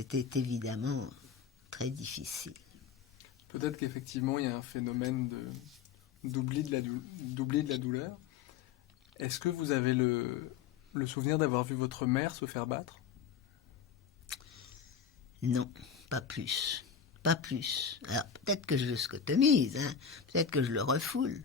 c'était évidemment très difficile. Peut-être qu'effectivement, il y a un phénomène d'oubli d'oubli de la douleur. Est-ce que vous avez le souvenir d'avoir vu votre mère se faire battre? Non, pas plus. Pas plus. Alors, peut-être que je le scotomise, hein, peut-être que je le refoule.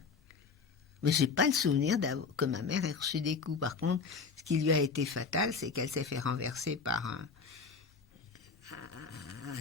Mais j'ai pas le souvenir que ma mère ait reçu des coups. Par contre, ce qui lui a été fatal, c'est qu'elle s'est fait renverser par un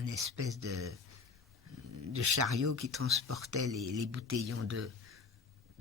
espèce de chariot qui transportait les bouteillons de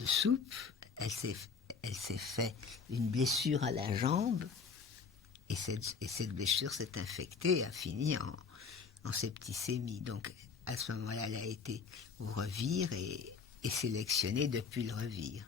soupe. Elle s'est fait une blessure à la jambe, et cette blessure s'est infectée et a fini en septicémie. Donc, à ce moment-là, elle a été au revire et sélectionnée depuis le revire.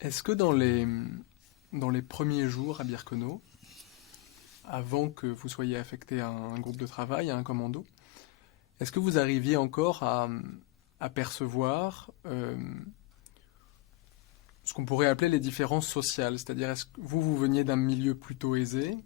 Est-ce que dans les premiers jours à Birkenau, avant que vous soyez affecté à un groupe de travail, à un commando, est-ce que vous arriviez encore à percevoir ce qu'on pourrait appeler les différences sociales? C'est-à-dire, est-ce que vous veniez d'un milieu plutôt aisé?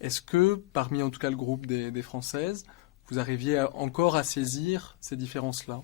Est-ce que, parmi en tout cas le groupe des Françaises, vous arriviez encore à saisir ces différences-là?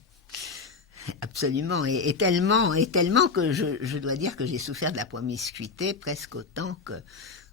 Absolument, et tellement que je dois dire que j'ai souffert de la promiscuité presque autant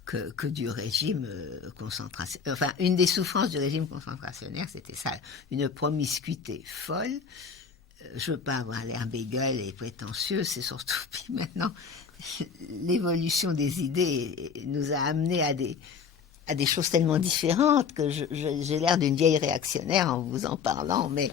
que du régime concentrationnaire. Enfin, une des souffrances du régime concentrationnaire, c'était ça, une promiscuité folle. Je veux pas avoir l'air bégueule et prétentieux, c'est surtout, puis maintenant, l'évolution des idées nous a amenés à des choses tellement différentes que j'ai l'air d'une vieille réactionnaire en vous en parlant, mais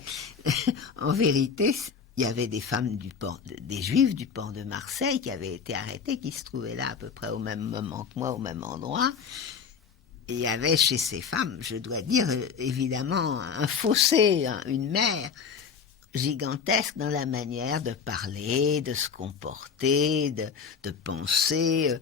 en vérité, il y avait des femmes des juifs du port de Marseille qui avaient été arrêtées, qui se trouvaient là à peu près au même moment que moi, au même endroit. Et il y avait chez ces femmes, je dois dire, évidemment, un fossé, une mer gigantesque dans la manière de parler, de se comporter, de penser.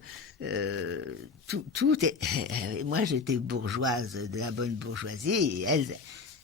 Tout est... Moi, j'étais bourgeoise, de la bonne bourgeoisie, et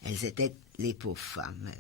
elles étaient les pauvres femmes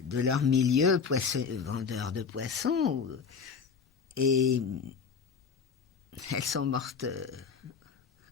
de leur milieu, vendeurs de poissons, et elles sont mortes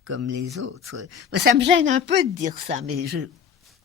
comme les autres. Moi, ça me gêne un peu de dire ça, mais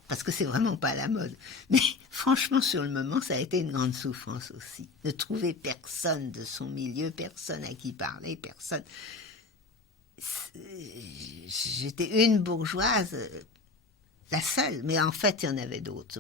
parce que c'est vraiment pas à la mode. Mais franchement, sur le moment, ça a été une grande souffrance aussi, de trouver personne de son milieu, personne à qui parler, personne. J'étais une bourgeoise, la seule, mais en fait, il y en avait d'autres.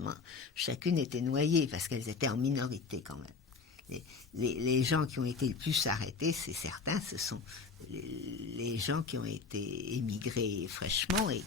Chacune était noyée parce qu'elles étaient en minorité quand même. Les gens qui ont été le plus arrêtés, c'est certain, ce sont les gens qui ont été émigrés fraîchement et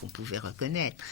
qu'on pouvait reconnaître.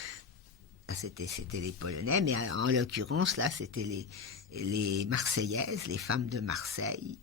C'était les Polonais, mais en l'occurrence, là, c'était les Marseillaises, les femmes de Marseille.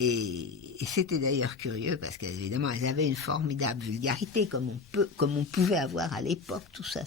Et c'était d'ailleurs curieux parce qu'évidemment, elles avaient une formidable vulgarité, comme on pouvait avoir à l'époque. Tout ça,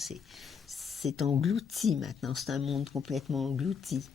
c'est englouti maintenant, c'est un monde complètement englouti.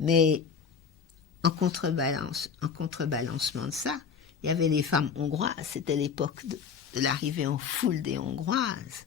Mais en contrebalancement de ça, il y avait les femmes hongroises, c'était l'époque de l'arrivée en foule des Hongroises,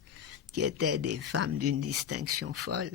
qui étaient des femmes d'une distinction folle,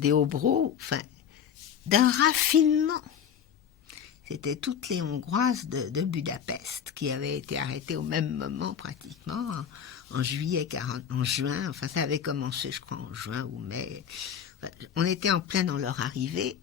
des Hobros, enfin, d'un raffinement. C'était toutes les Hongroises de Budapest qui avaient été arrêtées au même moment pratiquement, en juin, enfin ça avait commencé je crois en juin ou mai. Enfin, on était en plein dans leur arrivée,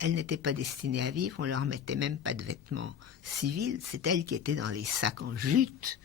elles n'étaient pas destinées à vivre, on leur mettait même pas de vêtements civils, c'est elles qui étaient dans les sacs en jute,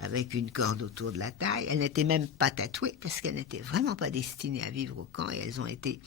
avec une corde autour de la taille, elles n'étaient même pas tatouées parce qu'elles n'étaient vraiment pas destinées à vivre au camp et elles ont été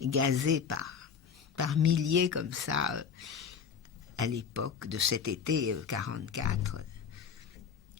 gazées par milliers comme ça, à l'époque de cet été 44.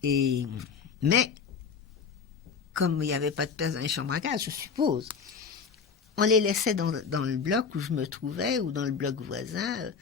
Mais, comme il n'y avait pas de place dans les chambres à gaz, je suppose, on les laissait dans le bloc où je me trouvais, ou dans le bloc voisin,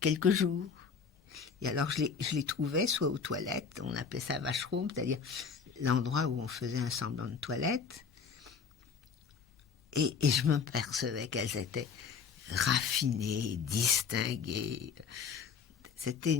quelques jours. Et alors je les trouvais soit aux toilettes, on appelait ça washroom, c'est-à-dire l'endroit où on faisait un semblant de toilette, et je me percevais qu'elles étaient raffinées, distinguées. C'était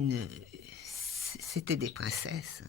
des princesses.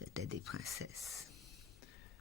C'était des princesses.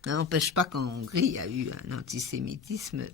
Ça n'empêche pas qu'en Hongrie, il y a eu un antisémitisme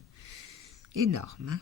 énorme.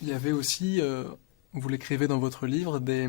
Il y avait aussi, vous l'écrivez dans votre livre, des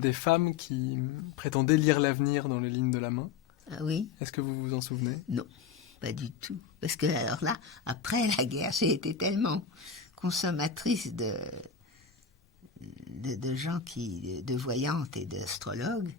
des femmes qui prétendaient lire l'avenir dans les lignes de la main. Ah oui? Est-ce que vous vous en souvenez? Non, pas du tout. Parce que alors là, après la guerre, j'ai été tellement consommatrice de gens de voyantes et d'astrologues,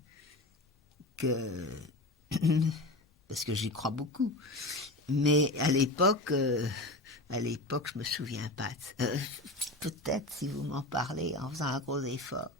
que parce que j'y crois beaucoup. Mais à l'époque, je me souviens pas. Peut-être si vous m'en parlez en faisant un gros effort,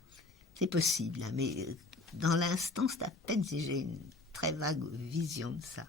c'est possible. Hein, mais dans l'instant, c'est à peine si j'ai une très vague vision de ça.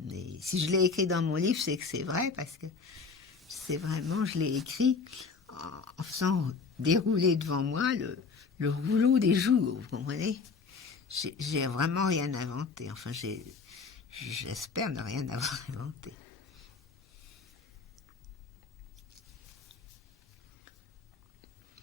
Mais si je l'ai écrit dans mon livre, c'est que c'est vrai, parce que c'est vraiment, je l'ai écrit en faisant dérouler devant moi le rouleau des jours, vous comprenez? J'ai vraiment rien inventé. Enfin, j'espère ne rien avoir inventé.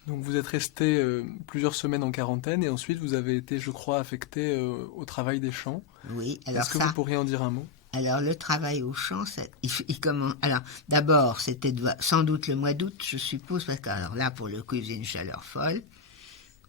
Donc vous êtes resté plusieurs semaines en quarantaine et ensuite vous avez été, je crois, affecté au travail des champs. Oui, alors Est-ce que vous pourriez en dire un mot? Alors le travail au champ, il commence. Alors d'abord, c'était sans doute le mois d'août, je suppose, parce que alors là, pour le coup, il faisait une chaleur folle.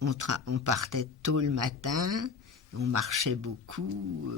On partait tôt le matin, on marchait beaucoup.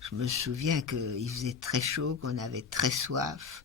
Je me souviens qu'il faisait très chaud, qu'on avait très soif.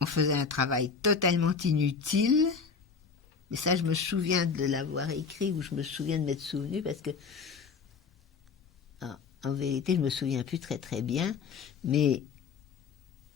On faisait un travail totalement inutile. Mais ça, je me souviens de l'avoir écrit, ou je me souviens de m'être souvenu, parce que en vérité, je me souviens plus très très bien, mais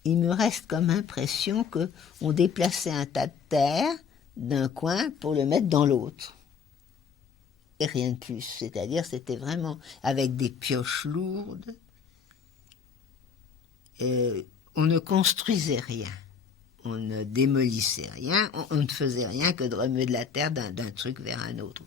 il me reste comme impression que on déplaçait un tas de terre d'un coin pour le mettre dans l'autre. Et rien de plus. C'est-à-dire, c'était vraiment avec des pioches lourdes. On ne construisait rien. On ne démolissait rien. On ne faisait rien que de remuer de la terre d'un truc vers un autre.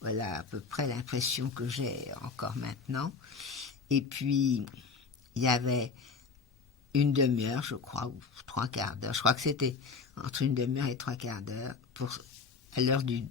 Voilà à peu près l'impression que j'ai encore maintenant. Et puis, il y avait une demi-heure, je crois, ou 3/4 d'heure. Je crois que c'était entre une demi-heure et 3/4 d'heure à l'heure du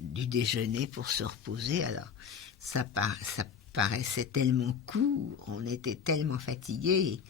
déjeuner pour se reposer. Alors, ça paraissait tellement court, on était tellement fatigués.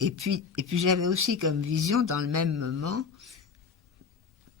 Et puis j'avais aussi comme vision dans le même moment,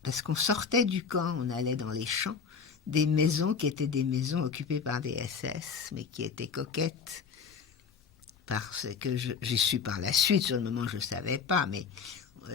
parce qu'on sortait du camp, on allait dans les champs, des maisons qui étaient des maisons occupées par des SS, mais qui étaient coquettes, parce que j'ai su par la suite, sur le moment je ne savais pas, mais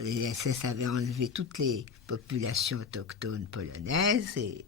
les SS avaient enlevé toutes les populations autochtones polonaises et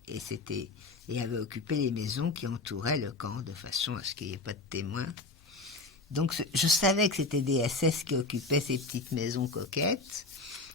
avaient occupé les maisons qui entouraient le camp de façon à ce qu'il n'y ait pas de témoins. Donc je savais que c'était des SS qui occupaient ces petites maisons coquettes,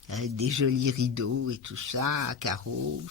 avec des jolis rideaux et tout ça, à carreaux.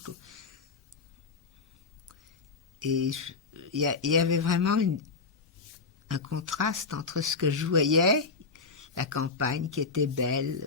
Et il y avait vraiment un contraste entre ce que je voyais, la campagne qui était belle.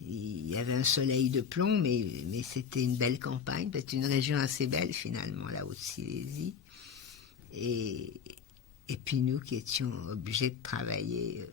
Il y avait un soleil de plomb, mais c'était une belle campagne. C'était une région assez belle, finalement, la Haute-Silésie. Et puis nous qui étions obligés de travailler.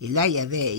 Et là, il y avait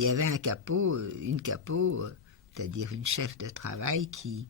une capot, c'est-à-dire une chef de travail qui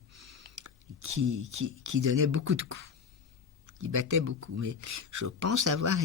donnait beaucoup de coups, qui battait beaucoup. Mais je pense avoir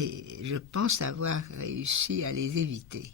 réussi à les éviter.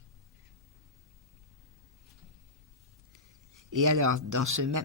Et alors,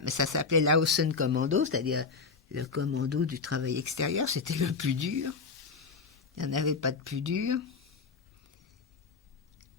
ça s'appelait l'Außenkommando, c'est-à-dire le commando du travail extérieur, c'était le plus dur. Il n'y en avait pas de plus dur.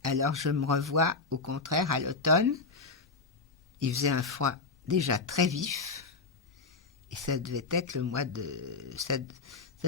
Alors je me revois, au contraire, à l'automne. Il faisait un froid déjà très vif, et ça devait être ça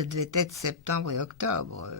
devait être septembre et octobre.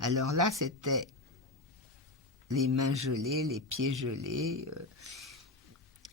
Alors là, c'était les mains gelées, les pieds gelés.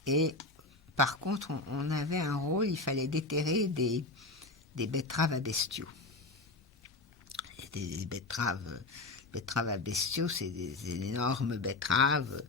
Et par contre, on avait un rôle, il fallait déterrer des betteraves à bestiaux. Des betteraves à bestiaux, c'est des énormes betteraves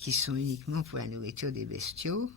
qui sont uniquement pour la nourriture des bestiaux.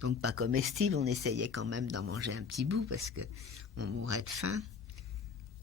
Donc pas comestibles, on essayait quand même d'en manger un petit bout parce qu'on mourait de faim.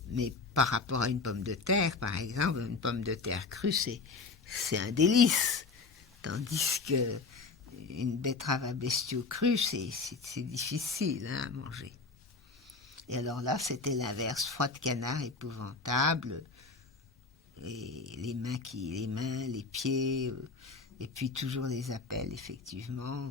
Mais par rapport à une pomme de terre, par exemple, une pomme de terre crue, c'est un délice. Tandis que une betterave à bestiaux crue, c'est difficile à manger. Et alors là, c'était l'inverse, froid de canard épouvantable, les mains, les pieds, et puis toujours les appels, effectivement.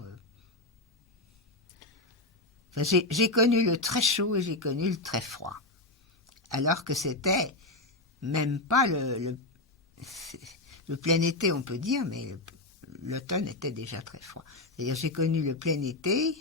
Enfin, j'ai connu le très chaud et j'ai connu le très froid. Alors que c'était même pas le plein été, on peut dire, mais l'automne était déjà très froid. C'est-à-dire, j'ai connu le plein été,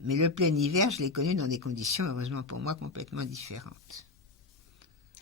mais le plein hiver, je l'ai connu dans des conditions, heureusement pour moi, complètement différentes.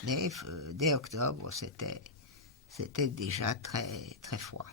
Mais dès octobre, c'était déjà très, très froid.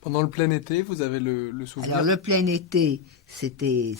Pendant le plein été, vous avez le souvenir? Alors, le plein été, c'était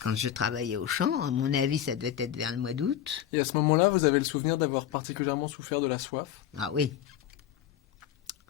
quand je travaillais au champ. À mon avis, ça devait être vers le mois d'août. Et à ce moment-là, vous avez le souvenir d'avoir particulièrement souffert de la soif? Ah oui.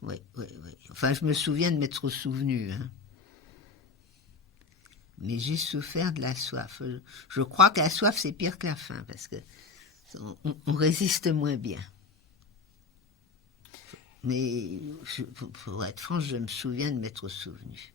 Oui. Enfin, je me souviens de m'être souvenu. Hein. Mais j'ai souffert de la soif. Je crois que la soif, c'est pire que la faim, parce que on résiste moins bien. Mais pour être franche, je me souviens de m'être souvenu.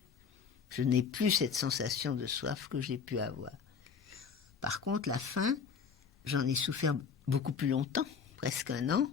Je n'ai plus cette sensation de soif que j'ai pu avoir. Par contre, la faim, j'en ai souffert beaucoup plus longtemps, presque 1 an.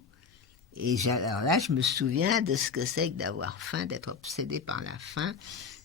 Et alors là, je me souviens de ce que c'est que d'avoir faim, d'être obsédé par la faim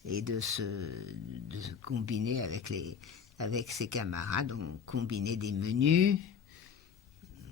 et de se combiner avec ses camarades. On combinait des menus.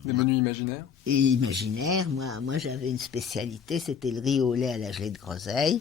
Des menus imaginaires? Et imaginaires. Moi, j'avais une spécialité, c'était le riz au lait à la gelée de groseille.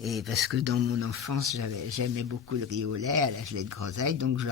Et parce que dans mon enfance, j'aimais beaucoup le riz au lait à la gelée de groseille. Donc, je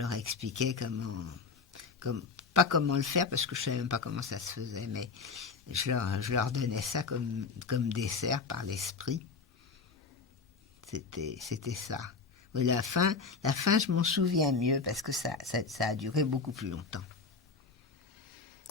leur expliquais pas comment le faire, parce que je ne savais même pas comment ça se faisait, mais je leur donnais ça comme dessert par l'esprit. C'était ça. Mais la fin, je m'en souviens mieux, parce que ça a duré beaucoup plus longtemps.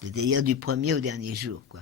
D'ailleurs, du premier au dernier jour, quoi.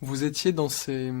Vous étiez dans ces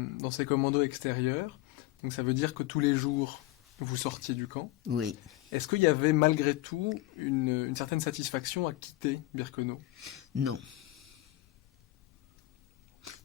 commandos extérieurs, donc ça veut dire que tous les jours, vous sortiez du camp. Oui. Est-ce qu'il y avait malgré tout une certaine satisfaction à quitter Birkenau? Non.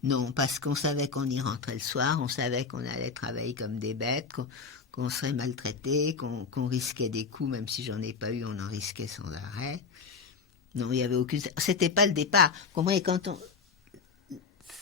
Non, parce qu'on savait qu'on y rentrait le soir, on savait qu'on allait travailler comme des bêtes, qu'on serait maltraité, qu'on risquait des coups, même si j'en ai pas eu, on en risquait sans arrêt. Non, il n'y avait aucune... C'était pas le départ. Comprenez,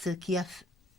ce qui a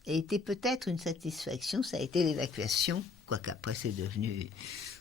été peut-être une satisfaction, ça a été l'évacuation, quoique après c'est devenu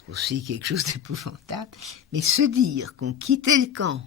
aussi quelque chose d'épouvantable. Mais se dire qu'on quittait le camp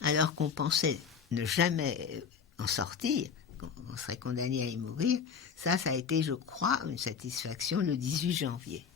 alors qu'on pensait ne jamais en sortir, qu'on serait condamné à y mourir, ça a été, je crois, une satisfaction le 18 janvier.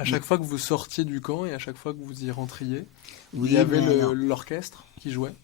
À chaque fois que vous sortiez du camp et à chaque fois que vous y rentriez, oui, il y avait l'orchestre qui jouait?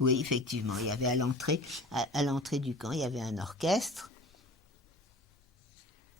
Oui, effectivement. Il y avait à l'entrée du camp, il y avait un orchestre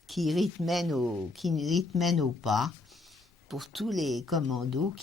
qui rythmait nos pas pour tous les commandos,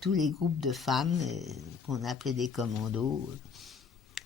tous les groupes de femmes qu'on appelait des commandos,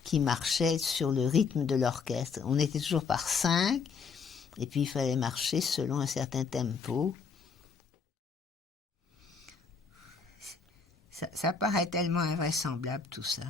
qui marchaient sur le rythme de l'orchestre. On était toujours par 5. Et puis il fallait marcher selon un certain tempo. Ça paraît tellement invraisemblable tout ça.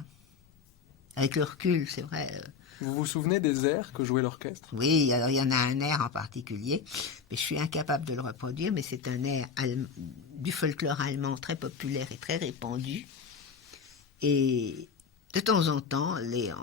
Avec le recul, c'est vrai. Vous vous souvenez des airs que jouait l'orchestre? Oui, alors il y en a un air en particulier, mais je suis incapable de le reproduire, mais c'est un air du folklore allemand très populaire et très répandu. Et de temps en temps,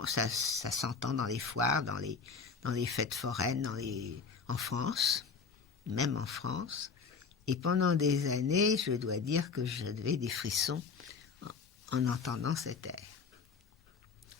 ça s'entend dans les foires, dans les fêtes foraines, en France, même en France. Et pendant des années, je dois dire que j'avais des frissons en entendant cet air.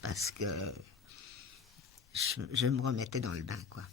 Parce que je me remettais dans le bain, quoi.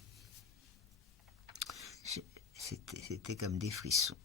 C'était comme des frissons.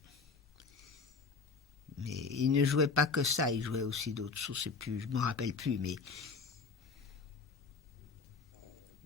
Mais il ne jouait pas que ça, il jouait aussi d'autres choses, je ne m'en rappelle plus, mais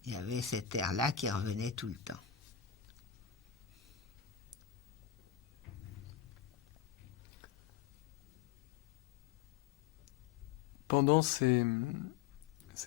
il y avait cet air-là qui revenait tout le temps. Pendant ces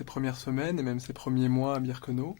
premières semaines et même ces premiers mois à Birkenau,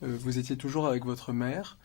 vous étiez toujours avec votre mère.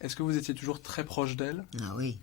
Est-ce que vous étiez toujours très proche d'elle? Ah oui.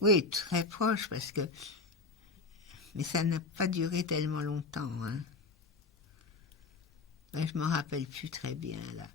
Oui, très proche, parce que... Mais ça n'a pas duré tellement longtemps, hein. Là, je ne m'en rappelle plus très bien, là.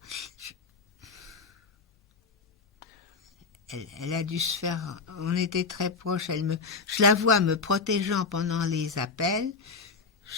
Elle a dû se faire... On était très proches. Je la vois me protégeant pendant les appels.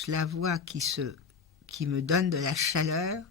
Je la vois qui qui me donne de la chaleur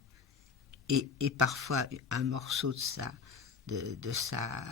et parfois un morceau de sa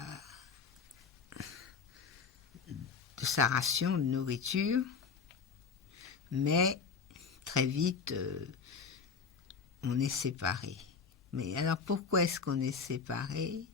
ration de nourriture, mais très vite on est séparés. Mais alors pourquoi est-ce qu'on est séparés?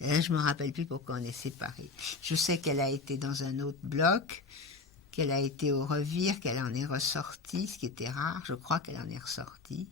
Et là, je ne me rappelle plus pourquoi on est séparés. Je sais qu'elle a été dans un autre bloc, qu'elle a été au Revire, qu'elle en est ressortie, ce qui était rare. Je crois qu'elle en est ressortie.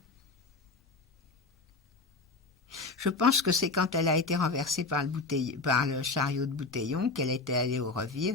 Je pense que c'est quand elle a été renversée par le chariot de Bouteillon qu'elle était allée au Revire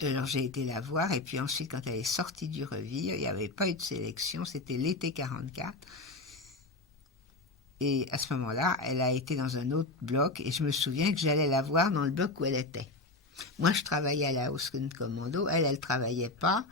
alors j'ai été la voir. Et puis ensuite, quand elle est sortie du Revire, il n'y avait pas eu de sélection, c'était l'été 44. Et à ce moment-là, elle a été dans un autre bloc et je me souviens que j'allais la voir dans le bloc où elle était. Moi, je travaillais à la Hausken Commando, elle ne travaillait pas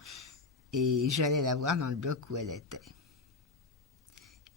et j'allais la voir dans le bloc où elle était.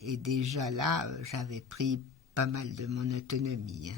Et déjà là, j'avais pris pas mal de mon autonomie.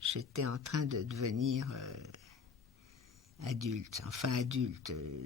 J'étais en train de devenir adulte,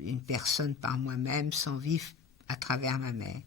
une personne par moi-même sans vivre à travers ma mère.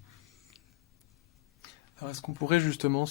Alors, est-ce qu'on pourrait justement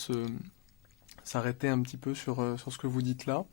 s'arrêter un petit peu sur ce que vous dites là?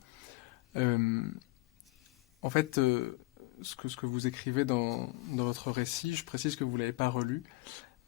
En fait, ce que vous écrivez dans votre récit, je précise que vous ne l'avez pas relu.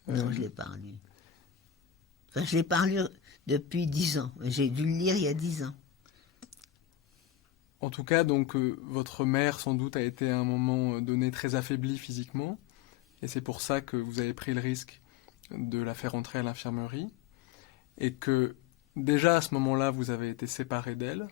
Non, je ne l'ai pas relu. Enfin, je l'ai pas lu depuis 10 ans. J'ai dû le lire il y a 10 ans. En tout cas, donc, votre mère, sans doute, a été à un moment donné très affaiblie physiquement. Et c'est pour ça que vous avez pris le risque de la faire entrer à l'infirmerie. Et que, déjà à ce moment-là, vous avez été séparé d'elle.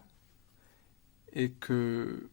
Et que,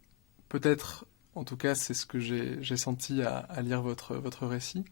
peut-être, en tout cas, c'est ce que j'ai senti à lire votre récit,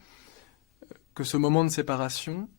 que ce moment de séparation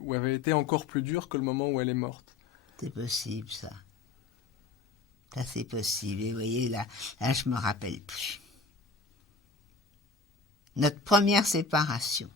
ou avait été encore plus dur que le moment où elle est morte. C'est possible, ça. Ça, c'est possible. Et vous voyez, là, je me rappelle plus. Notre première séparation.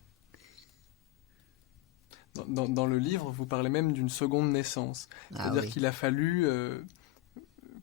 Dans le livre, vous parlez même d'une seconde naissance. C'est-à-dire qu'il a fallu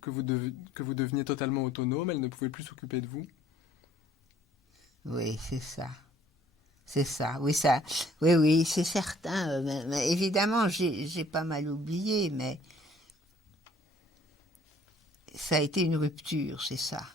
que vous deveniez totalement autonome, elle ne pouvait plus s'occuper de vous. Oui, c'est ça. C'est ça, oui, ça. Oui, c'est certain. Mais évidemment, j'ai pas mal oublié, mais ça a été une rupture, c'est ça.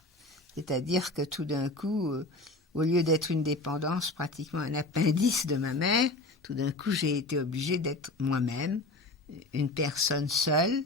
C'est-à-dire que tout d'un coup, au lieu d'être une dépendance, pratiquement un appendice de ma mère, tout d'un coup, j'ai été obligée d'être moi-même, une personne seule,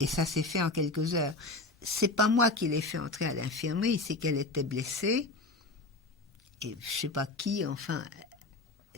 et ça s'est fait en quelques heures. C'est pas moi qui l'ai fait entrer à l'infirmerie, c'est qu'elle était blessée, et je sais pas qui, enfin,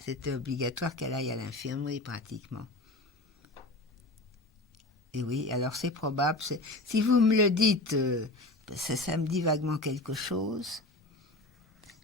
c'était obligatoire qu'elle aille à l'infirmerie pratiquement. Et oui, alors c'est probable, si vous me le dites, ça me dit vaguement quelque chose.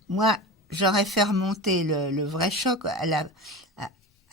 Moi, j'aurais fait remonter le vrai choc à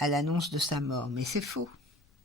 l'annonce de sa mort, mais c'est faux.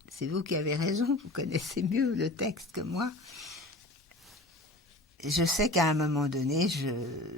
C'est vous qui avez raison, vous connaissez mieux le texte que moi. Je sais qu'à un moment donné,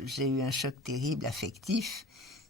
j'ai eu un choc terrible, affectif,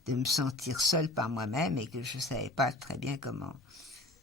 de me sentir seule par moi-même et que je ne savais pas très bien comment.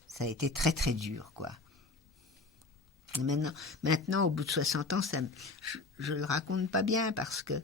Ça a été très très dur, quoi. Et maintenant, au bout de 60 ans, je le raconte pas bien parce que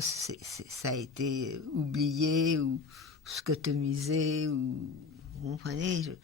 ça a été oublié ou scotomisé ou vous comprenez.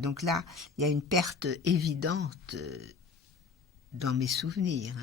Donc là, il y a une perte évidente dans mes souvenirs.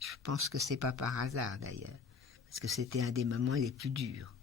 Je pense que c'est pas par hasard d'ailleurs, parce que c'était un des moments les plus durs.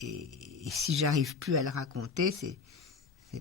Et si j'arrive plus à le raconter, c'est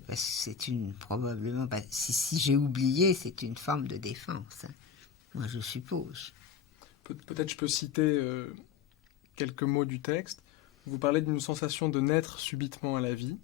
parce que probablement, si j'ai oublié, c'est une forme de défense. Moi, je suppose. Peut-être je peux citer quelques mots du texte. Vous parlez d'une sensation de naître subitement à la vie,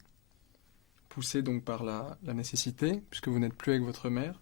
poussée donc par la nécessité, puisque vous n'êtes plus avec votre mère.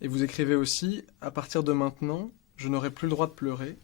Et vous écrivez aussi « À partir de maintenant, je n'aurai plus le droit de pleurer,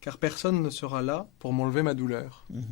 car personne ne sera là pour m'enlever ma douleur. Mmh.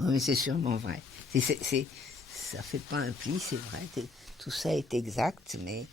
Oui, c'est sûrement vrai. Ça fait pas un pli, c'est vrai. Tout ça est exact, mais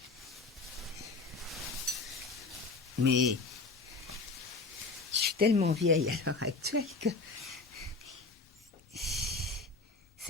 je suis tellement vieille à l'heure actuelle que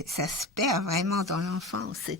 ça se perd vraiment dans l'enfance.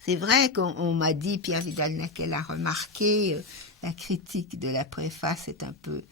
C'est vrai qu'on m'a dit, Pierre Vidal-Naquet l'a remarqué, la critique de la préface est un peu...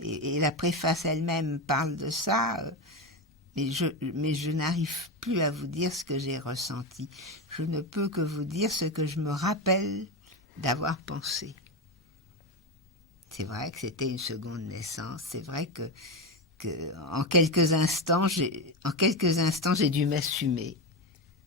Et la préface elle-même parle de ça, mais je n'arrive plus à vous dire ce que j'ai ressenti. Je ne peux que vous dire ce que je me rappelle d'avoir pensé. C'est vrai que c'était une seconde naissance, c'est vrai que en quelques instants, j'ai dû m'assumer.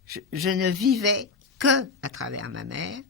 Je ne vivais que à travers ma mère,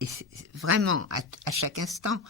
et c'est vraiment à chaque instant,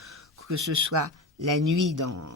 que ce soit la nuit dans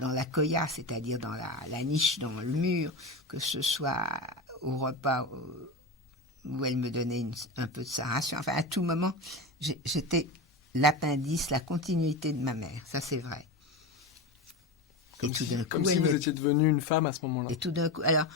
la koya, c'est-à-dire dans la niche dans le mur, que ce soit au repas où elle me donnait un peu de sa ration, enfin à tout moment, j'étais l'appendice, la continuité de ma mère, ça c'est vrai. Comme si vous étiez devenue une femme à ce moment-là. Et tout d'un coup, alors,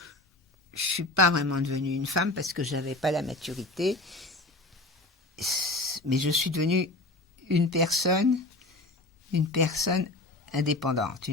je ne suis pas vraiment devenue une femme parce que je n'avais pas la maturité, mais je suis devenue une personne indépendante,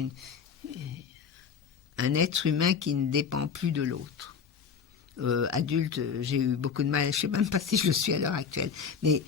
un être humain qui ne dépend plus de l'autre. Adulte, j'ai eu beaucoup de mal, je ne sais même pas si je le suis à l'heure actuelle, mais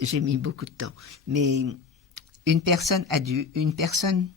j'ai mis beaucoup de temps. Mais une personne adulte, une personne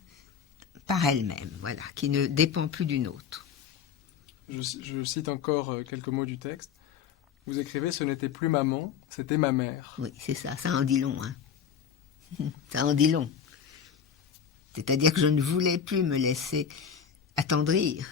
par elle-même, voilà, qui ne dépend plus d'une autre. Je cite encore quelques mots du texte. Vous écrivez « Ce n'était plus maman, c'était ma mère ». Oui, c'est ça, ça en dit long. Hein. Ça en dit long. C'est-à-dire que je ne voulais plus me laisser attendrir.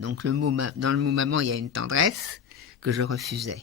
Donc dans le mot maman, il y a une tendresse que je refusais.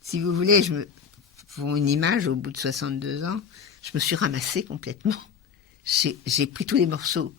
Si vous voulez, pour une image, au bout de 62 ans, je me suis ramassée complètement. J'ai pris tous les morceaux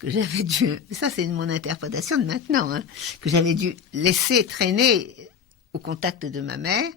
que j'avais dû... Ça, c'est mon interprétation de maintenant, hein, que j'avais dû laisser traîner au contact de ma mère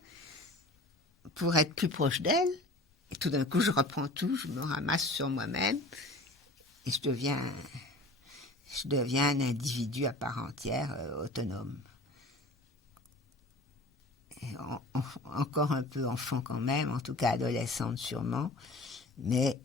pour être plus proche d'elle. Et tout d'un coup, je reprends tout, je me ramasse sur moi-même et je deviens un individu à part entière, autonome. Et encore un peu enfant quand même, en tout cas adolescente sûrement, mais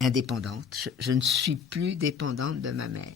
indépendante. Je ne suis plus dépendante de ma mère.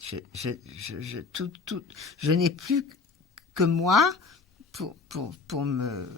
Je n'ai plus que moi pour me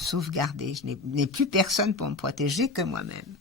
sauvegarder. Je n'ai plus personne pour me protéger que moi-même.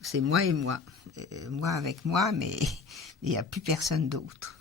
C'est moi et moi. Moi avec moi, mais il n'y a plus personne d'autre.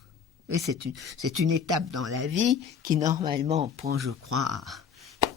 Et c'est une étape dans la vie qui normalement prend, je crois,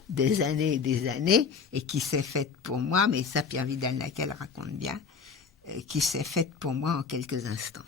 des années, et qui s'est faite pour moi, mais ça Pierre Vidal-Naquet raconte bien, qui s'est faite pour moi en quelques instants.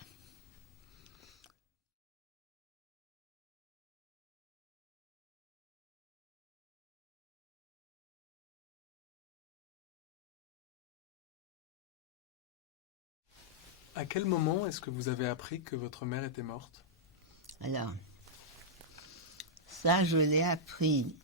À quel moment est-ce que vous avez appris que votre mère était morte? Alors, ça je l'ai appris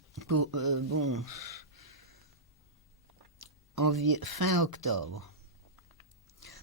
fin octobre.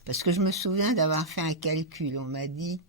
Parce que je me souviens d'avoir fait un calcul. On m'a dit,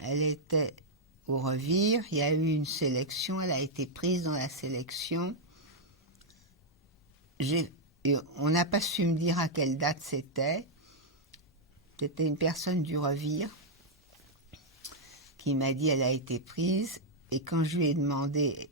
elle était au Revire, il y a eu une sélection, elle a été prise dans la sélection. On n'a pas su me dire à quelle date c'était. C'était une personne du Revire qui m'a dit elle a été prise. Et quand je lui ai demandé,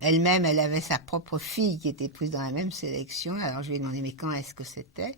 elle-même, elle avait sa propre fille qui était prise dans la même sélection. Alors je lui ai demandé mais quand est-ce que c'était?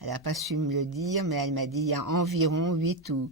Elle n'a pas su me le dire, mais elle m'a dit il y a environ 8 ou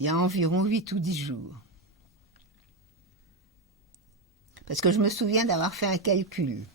10 jours. Parce que je me souviens d'avoir fait un calcul.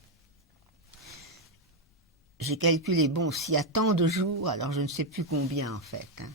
J'ai calculé, bon, s'il y a tant de jours, alors je ne sais plus combien en fait. Hein.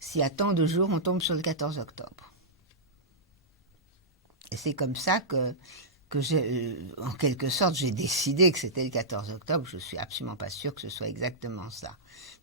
S'il y a tant de jours, on tombe sur le 14 octobre. Et c'est comme ça que en quelque sorte, j'ai décidé que c'était le 14 octobre. Je ne suis absolument pas sûre que ce soit exactement ça.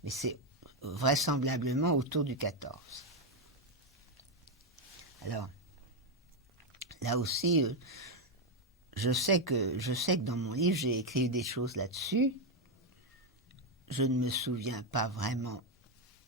Mais c'est vraisemblablement autour du 14. Alors, là aussi, je sais que dans mon livre, j'ai écrit des choses là-dessus. Je ne me souviens pas vraiment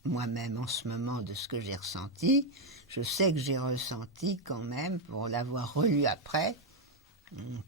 moi-même en ce moment de ce que j'ai ressenti. Je sais que j'ai ressenti quand même, pour l'avoir relu après,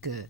que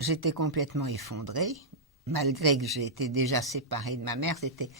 j'étais complètement effondrée, malgré que j'ai été déjà séparée de ma mère. C'était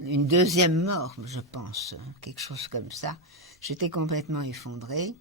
une deuxième mort, je pense, quelque chose comme ça. J'étais complètement effondrée.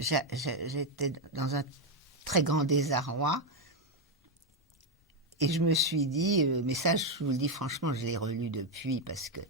j'étais dans un très grand désarroi. Et je me suis dit, mais ça, je vous le dis franchement, je l'ai relu depuis, parce que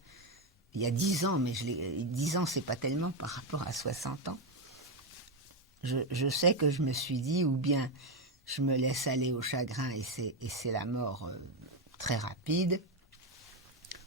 il y a 10 ans, mais 10 ans, c'est pas tellement par rapport à 60 ans. Je sais que je me suis dit, ou bien je me laisse aller au chagrin et c'est la mort très rapide,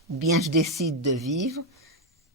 ou bien je décide de vivre,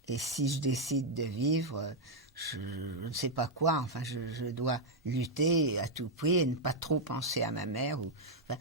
et si je décide de vivre, je ne sais pas quoi, enfin je dois lutter à tout prix et ne pas trop penser à ma mère. Enfin,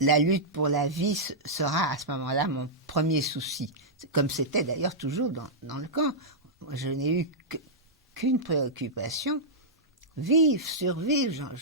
la lutte pour la vie sera à ce moment-là mon premier souci, comme c'était d'ailleurs toujours dans le camp. Je n'ai eu qu'une préoccupation, vivre, survivre.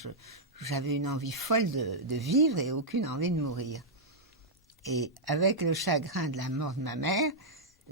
J'avais une envie folle de vivre et aucune envie de mourir. Et avec le chagrin de la mort de ma mère,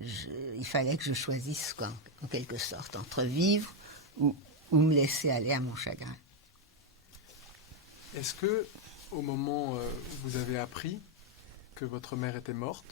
il fallait que je choisisse en quelque sorte entre vivre ou me laisser aller à mon chagrin. Est-ce que, au moment où vous avez appris que votre mère était morte,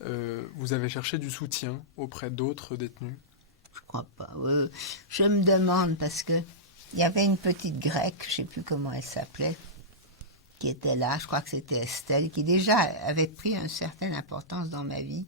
vous avez cherché du soutien auprès d'autres détenus? Je crois pas. Je me demande, parce que il y avait une petite grecque, je ne sais plus comment elle s'appelait, qui était là, je crois que c'était Estelle, qui déjà avait pris une certaine importance dans ma vie.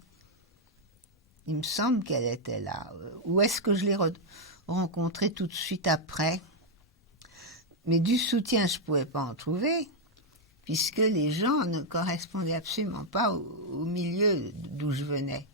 Il me semble qu'elle était là. Ou est-ce que je l'ai rencontrée tout de suite après? Mais du soutien, je ne pouvais pas en trouver, puisque les gens ne correspondaient absolument pas au milieu d'où je venais.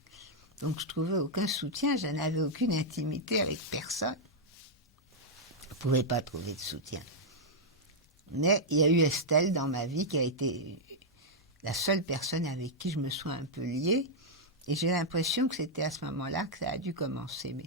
Donc je ne trouvais aucun soutien, je n'avais aucune intimité avec personne. Je ne pouvais pas trouver de soutien. Mais il y a eu Estelle dans ma vie qui a été la seule personne avec qui je me sois un peu liée. Et j'ai l'impression que c'était à ce moment-là que ça a dû commencer. Mais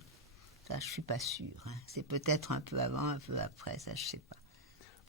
ça, je ne suis pas sûre. Hein. C'est peut-être un peu avant, un peu après, ça, je ne sais pas.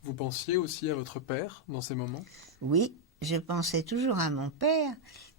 Vous pensiez aussi à votre père dans ces moments? Oui, je pensais toujours à mon père,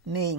mais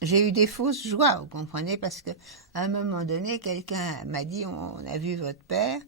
j'ai eu des fausses joies, vous comprenez, parce qu'à un moment donné, quelqu'un m'a dit, on a vu votre père.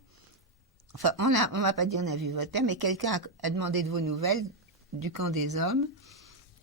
Enfin, on m'a pas dit on a vu votre père, mais quelqu'un a demandé de vos nouvelles du camp des hommes.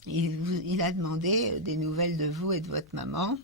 Il a demandé des nouvelles de vous et de votre maman,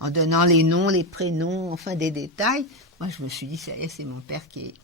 en donnant les noms, les prénoms, enfin des détails. Moi, je me suis dit, ça y est, c'est mon père qui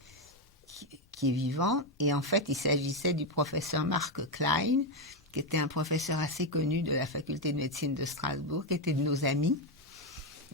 est vivant. Et en fait, il s'agissait du professeur Marc Klein, qui était un professeur assez connu de la faculté de médecine de Strasbourg, qui était de nos amis,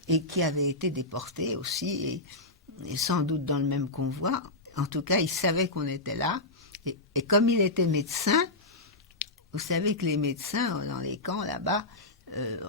et qui avait été déporté aussi, et sans doute dans le même convoi. En tout cas, il savait qu'on était là. Et comme il était médecin, vous savez que les médecins dans les camps là-bas,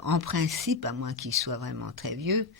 en principe, à moins qu'ils soient vraiment très vieux,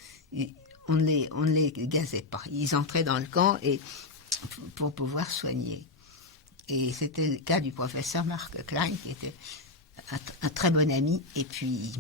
on ne les gazait pas. Ils entraient dans le camp pour pouvoir soigner. Et c'était le cas du professeur Marc Klein, qui était un très bon ami, et qui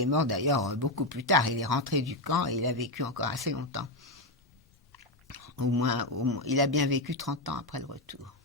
est mort d'ailleurs beaucoup plus tard. Il est rentré du camp et il a vécu encore assez longtemps. Au moins, il a bien vécu 30 ans après le retour.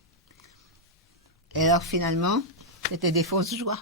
Et alors finalement, c'était des fausses joies.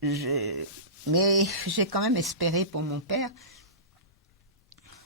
Mais j'ai quand même espéré pour mon père.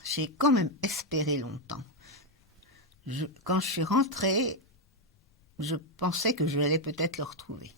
J'ai quand même espéré longtemps. Quand je suis rentrée, je pensais que je allais peut-être le retrouver.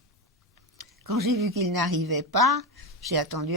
Quand j'ai vu qu'il n'arrivait pas, j'ai attendu,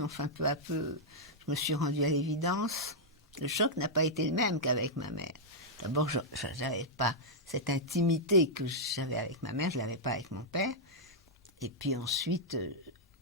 enfin peu à peu, je me suis rendue à l'évidence. Le choc n'a pas été le même qu'avec ma mère. D'abord, je n'avais pas cette intimité que j'avais avec ma mère, je ne l'avais pas avec mon père. Et puis ensuite,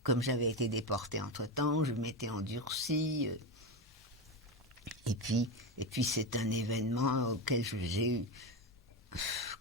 comme j'avais été déportée entre-temps, je m'étais endurcie. Et puis c'est un événement auquel j'ai eu,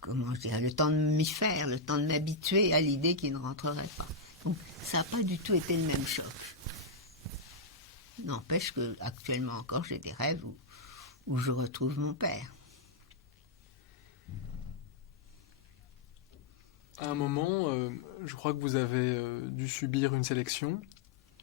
comment je dirais, le temps de m'y faire, le temps de m'habituer à l'idée qu'il ne rentrerait pas. Donc ça n'a pas du tout été le même choc. N'empêche qu'actuellement encore, j'ai des rêves où je retrouve mon père. À un moment, je crois que vous avez dû subir une sélection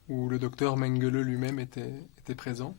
où le docteur Mengele lui-même était présent.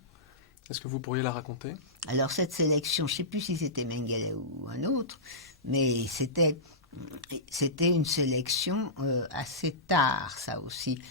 Est-ce que vous pourriez la raconter? Alors cette sélection, je ne sais plus si c'était Mengele ou un autre, mais c'était une sélection assez tard, ça aussi.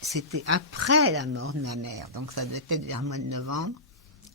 C'était après la mort de ma mère, donc ça devait être vers le mois de novembre,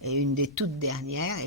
et une des toutes dernières.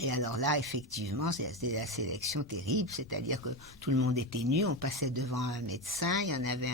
Et alors là, effectivement, c'était la sélection terrible, c'est-à-dire que tout le monde était nu, on passait devant un médecin, il y en avait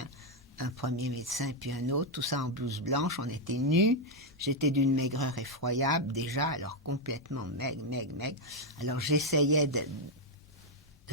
un premier médecin puis un autre, tout ça en blouse blanche, on était nus. J'étais d'une maigreur effroyable déjà, alors complètement maigre. Alors j'essayais de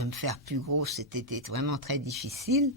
me faire plus grosse, c'était vraiment très difficile.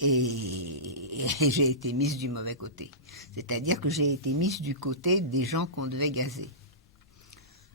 Et j'ai été mise du mauvais côté. C'est-à-dire que j'ai été mise du côté des gens qu'on devait gazer.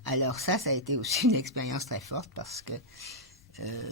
Alors ça a été aussi une expérience très forte parce que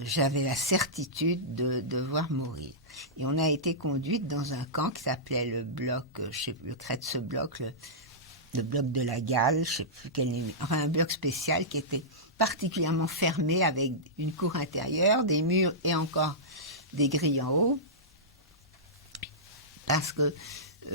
j'avais la certitude de devoir mourir. Et on a été conduite dans un camp qui s'appelait le bloc, le Kretze bloc, le bloc de la Galle, je ne sais plus quel nom, enfin un bloc spécial qui était particulièrement fermé avec une cour intérieure, des murs et encore des grilles en haut. Parce que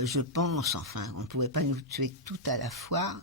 je pense, enfin, on ne pouvait pas nous tuer tout à la fois.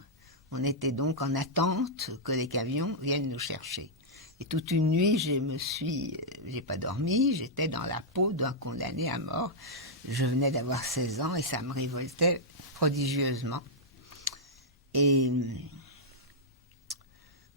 On était donc en attente que les camions viennent nous chercher. Et toute une nuit, j'ai pas dormi, j'étais dans la peau d'un condamné à mort. Je venais d'avoir 16 ans et ça me révoltait prodigieusement. Et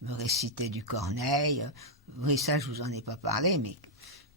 me récitait du Corneille. Oui, ça, je vous en ai pas parlé, mais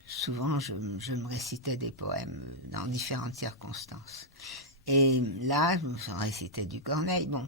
souvent, je me récitais des poèmes dans différentes circonstances. Et là, je me récitais du Corneille. Bon.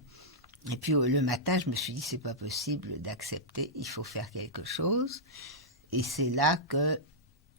Et puis le matin, je me suis dit, c'est pas possible d'accepter, il faut faire quelque chose. Et c'est là que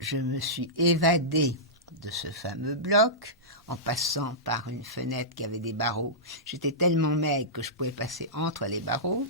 je me suis évadée de ce fameux bloc en passant par une fenêtre qui avait des barreaux. J'étais tellement maigre que je pouvais passer entre les barreaux.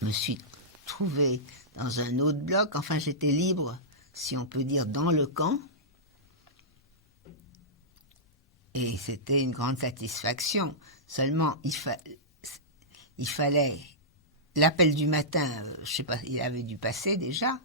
Je me suis trouvée dans un autre bloc. Enfin, j'étais libre, si on peut dire, dans le camp. Et c'était une grande satisfaction. Seulement, il fallait l'appel du matin, je sais pas, il avait dû passer déjà,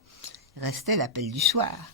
il restait l'appel du soir.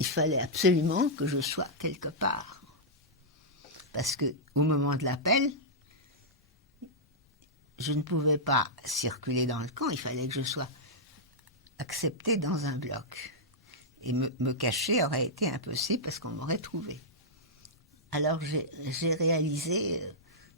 Il fallait absolument que je sois quelque part. Parce que au moment de l'appel, je ne pouvais pas circuler dans le camp, il fallait que je sois acceptée dans un bloc. Et me cacher aurait été impossible parce qu'on m'aurait trouvé. Alors j'ai réalisé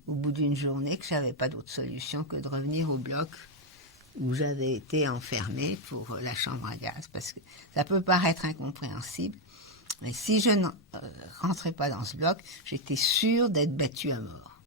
au bout d'une journée que je n'avais pas d'autre solution que de revenir au bloc où j'avais été enfermée pour la chambre à gaz. Parce que ça peut paraître incompréhensible, mais si je ne rentrais pas dans ce bloc, j'étais sûre d'être battue à mort.